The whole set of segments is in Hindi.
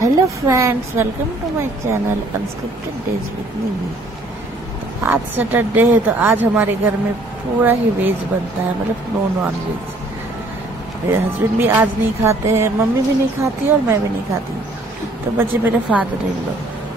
Hello friends, welcome to my channel unscripted days with me. आज सैटरडे है तो आज हमारे घर में पूरा ही वेज बनता है, मतलब नॉन वेज। मेरे हस्बैंड भी आज नहीं खाते हैं, मम्मी भी नहीं खाती और मैं भी नहीं खाती। तो बच्चे मेरे फादर इन लॉ,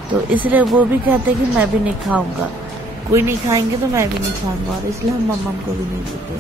तो इसलिए वो भी कहते हैं कि मैं भी नहीं खाऊंगा, कोई नहीं खाएंगे तो मैं भी नहीं खाऊंगा, और इसलिए हम मम्मा को भी नहीं देते।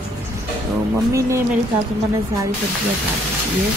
तो मम्मी ने, मेरी सासू माँ ने सारी सब्जियाँ काट दी है,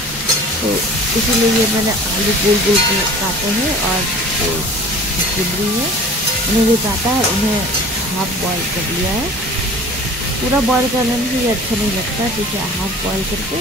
तो इसीलिए ये मैंने आलू गोल गोल के काटे हैं और जो कुंदरी है उन्हें भी काटा है, उन्हें हाफ बॉईल कर लिया है। पूरा बॉईल करने में भी अच्छा नहीं लगता, तो इसे हाफ बॉईल करके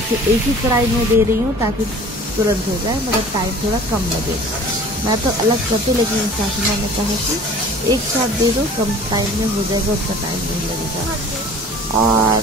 इसे एक ही कढ़ाई में दे रही हूँ ताकि तुरंत हो जाए, मगर टाइम थोड़ा कम लगे। मैं तो अलग करती, लेकिन सासू माँ ने कहा कि एक साथ दे दो, कम टाइम में हो जाएगा, उतना टाइम नहीं लगेगा। और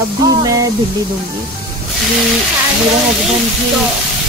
अब भी मैं भिंडी दूंगी, मेरे हस्बैंड की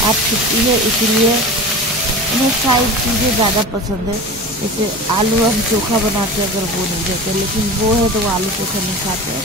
आज छुट्टी है, इसीलिए उन्हें फ्राइड चीज़ें ज़्यादा पसंद है। जैसे आलू हम चोखा बनाते हैं, अगर वो नहीं देते, लेकिन वो है तो वो आलू चोखा नहीं खाते हैं,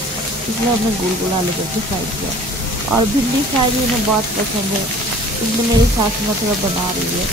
इसलिए हमने गोल गोल आलू करके फ्राई किया। और भिंडी फ्राई भी उन्हें बहुत पसंद है, इसलिए मेरी सासू माँ थोड़ा बना रही है,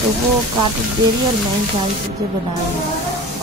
तो वो काट दे रही है और मैं ही सारी चीज़ें बना रही हूँ।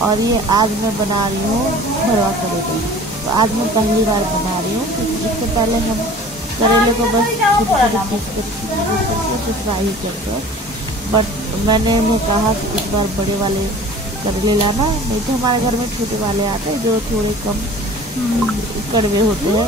और ये आज मैं बना रही हूँ भरवा करेले। तो आज मैं पहली बार बना रही हूँ, क्योंकि इससे पहले हम करेले को बस छोटे छोटे पीस करके फ्राई ही करते हैं। बट मैंने उन्हें कहा कि इस बार बड़े वाले करेले लाना, नहीं तो हमारे घर में छोटे वाले आते हैं जो थोड़े कम कड़वे होते हैं,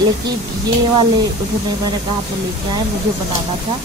लेकिन ये वाले उन्हें मैंने कहा तो लेके आए, मुझे बनाना था।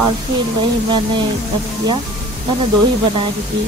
और फिर वही मैंने किया, मैंने 2 ही बनाए, क्योंकि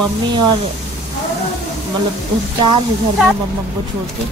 मम्मी और मतलब 4 है घर में, मम्मा को छोड़ के।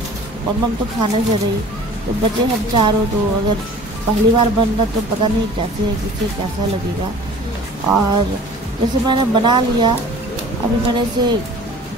मम्मा तो खाने से रही, तो बचे हम 4 हो, तो अगर पहली बार बन रहा तो पता नहीं कैसे किसे कैसा लगेगा। और जैसे मैंने बना लिया, अभी मैंने इसे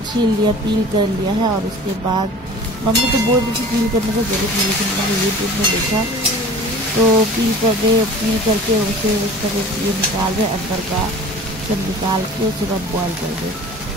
छील लिया, पील कर लिया है। और उसके बाद मम्मी तो बोल रही थी पील करने की जरूरत नहीं, लेकिन मैंने यूट्यूब में देखा तो पील करके उसे उसका ये निकाल दे, अंदर का सब निकाल के उसके बाद बॉयल कर दे।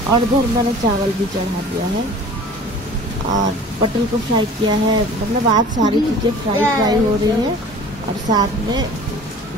और इधर मैंने चावल भी चढ़ा दिया है और पटल को फ्राई किया है। मतलब आज सारी चीज़ें फ्राई हो रही है और साथ में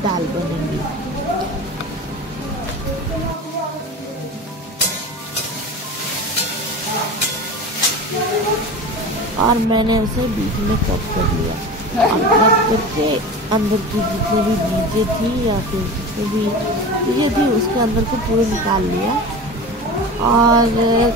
दाल बनेंगी। और मैंने उसे बीच में कट कर लिया, और कट करके अंदर की जितनी भी बीजें थी या फिर जितनी भी चीज़ें थी उसके अंदर को पूरे निकाल लिया। और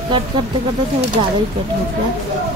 कट करते करते थोड़ा ज़्यादा ही कट हो गया।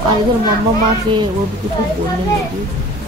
और इधर मम्मा माँ के वो भी कुछ बोलने लगी,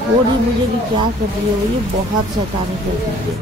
बोल रही मुझे कि क्या कर रही हो, ये बहुत शैतानी करती है।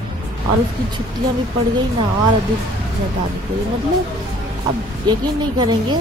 और उसकी छुट्टियाँ भी पड़ गई ना, और अधिक शैतानी करी। मतलब अब यकीन नहीं करेंगे,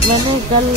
मैंने कल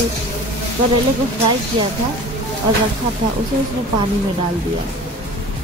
करेले को फ्राई किया था और रखा था, उसे उसने पानी में डाल दिया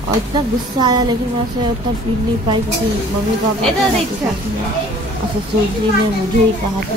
और इतना गुस्सा आया, लेकिन मैं उसे उतना पी नहीं पाई, क्योंकि मम्मी पापा ससुरी ने मुझे ही कहा कि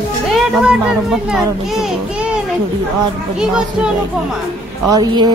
मत मारो नहीं तो थोड़ी और बदमाश हो जाएगी। और ये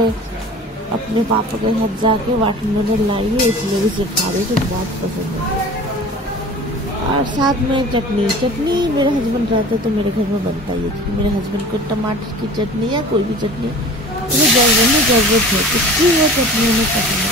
अपने पापा के हाथ जाके वाटरमेलन लाई है, इसलिए भी सिखा रही, तो बहुत पसंद है। और साथ में चटनी मेरे हस्बैंड रहते तो मेरे घर में बनता ही है, क्योंकि मेरे हस्बैंड को टमाटर की चटनी या कोई भी चटनी ज़रूरत है, कितनी वो चटनी उन्हें पसंद है।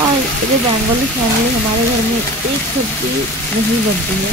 और ये बंगाली फैमिली, हमारे घर में एक सब्जी नहीं बनती है,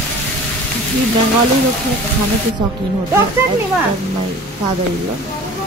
क्योंकि बंगाली लोग खाने के शौकीन होते हैं। माय फादर इन लॉ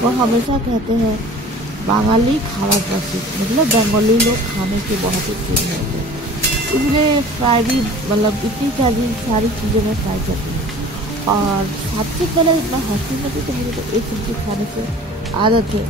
वो हमेशा कहते हैं बंगाली खाना प्रसिद्ध, मतलब बंगाली लोग खाने के बहुत ही प्रिय होते हैं। इसलिए फ्राई भी, मतलब इतनी सारी चीज़ें मैं फ्राई करती हूँ। और सबसे पहले इतना हंसी में थी, तो मुझे तो एक सब्जी खाने से आदत है।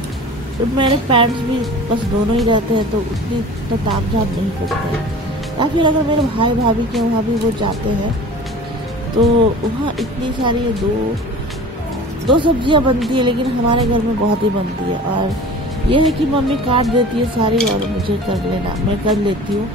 तो मेरे पेरेंट्स भी बस दोनों ही रहते हैं, तो उतनी तो ताम झाम नहीं करते हैं। या फिर अगर मेरे भाई भाभी के वहाँ भी वो जाते हैं, तो वहाँ इतनी सारी दो सब्जियाँ बनती है, लेकिन हमारे घर में बहुत ही बनती है। और ये है कि मम्मी काट देती है सारी और मुझे कर लेना, मैं कर लेती हूँ,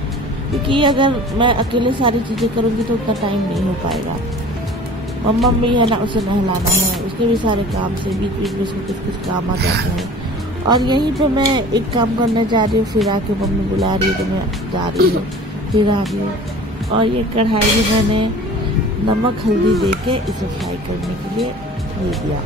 क्योंकि अगर मैं अकेले सारी चीज़ें करूँगी तो उतना टाइम नहीं हो पाएगा। मम्मा भी है ना, उसे नहलाना है, उसके भी सारे काम से बीच में उसको कुछ काम आ जाते हैं। और यहीं पे मैं एक काम करने जा रही हूँ, फिर आके मम्मी बुला रही है तो मैं जा रही हूँ, फिर आ रही हूँ। और ये कढ़ाई में मैंने नमक हल्दी दे के इसे फ्राई करने के लिए दे दिया।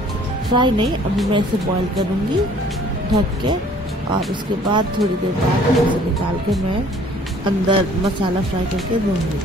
फ्राई नहीं, अभी मैं इसे बॉईल करूँगी ढक के, और उसके बाद थोड़ी देर बाद इसे निकाल के मैं अंदर मसाला फ्राई करके दूंगी।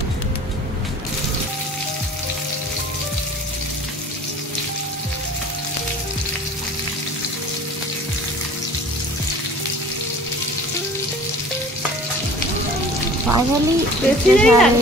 फाइनली इसके बाद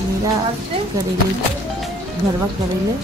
मेरा करेले भरवा करेले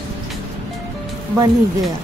बन ही गया।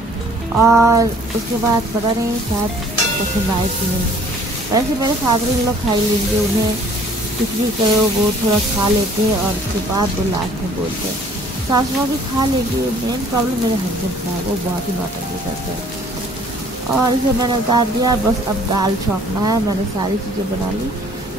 और उसके बाद पता नहीं शायद पसंद आए कि नहीं। वैसे मेरे फादर इन लोग खा ही लेंगे, उन्हें कुछ भी करो वो थोड़ा खा लेते हैं और उसके बाद वो लास्ट में बोलते हैं। सास माँ भी खा लेंगी। मेन प्रॉब्लम मेरे हस्बैंड का है, वो बहुत ही नौटंकी करते हैं। और इसे मैंने उतार दिया, बस अब दाल छौंकना है। मैंने सारी चीज़ें बना ली,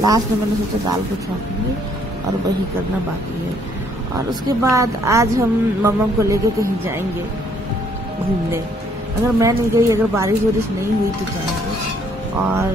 लास्ट में मैंने सोचा दाल को छौंकूंगी और वही करना बाकी है। और उसके बाद आज हम मम्मा को लेके कहीं जाएंगे घूमने। अगर मैं नहीं गई, अगर बारिश वारिश नहीं हुई तो जाएंगे, और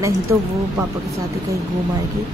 नहीं तो वो पापा के साथ ही कहीं घूम आएगी।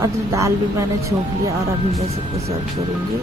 और तो दाल भी मैंने छौंक लिया और अभी मैं सबको सर्व करूँगी।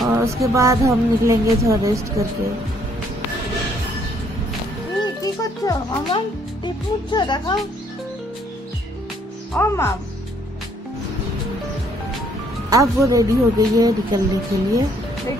और उसके बाद हम निकलेंगे थोड़ा रेस्ट करके। अब वो रेडी हो गई है निकलने के लिए।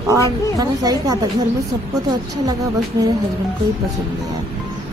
और मैंने सही कहा था, घर में सबको तो अच्छा लगा, बस मेरे हस्बैंड को ही पसंद नहीं आया।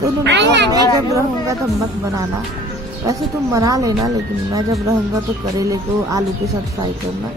तो उन्होंने कहा मैं जब रहूँगा तो मत बनाना, वैसे तुम बना लेना, लेकिन मैं जब रहूँगा तो करेले को आलू के साथ फ्राई करना।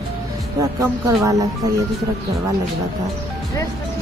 थोड़ा कम करवा लगता, ये तो थोड़ा करवा लग रहा था,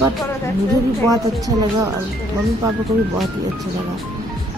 बट मुझे भी बहुत अच्छा लगा और मम्मी पापा को भी बहुत ही अच्छा लगा।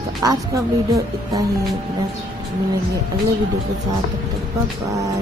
तो आज का वीडियो इतना ही है। मिलेंगे अगले वीडियो के साथ, तब तक बाय बाय।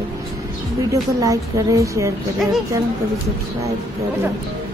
वीडियो को लाइक करें, शेयर करें, चैनल को भी सब्सक्राइब करें।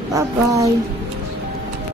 Bye bye.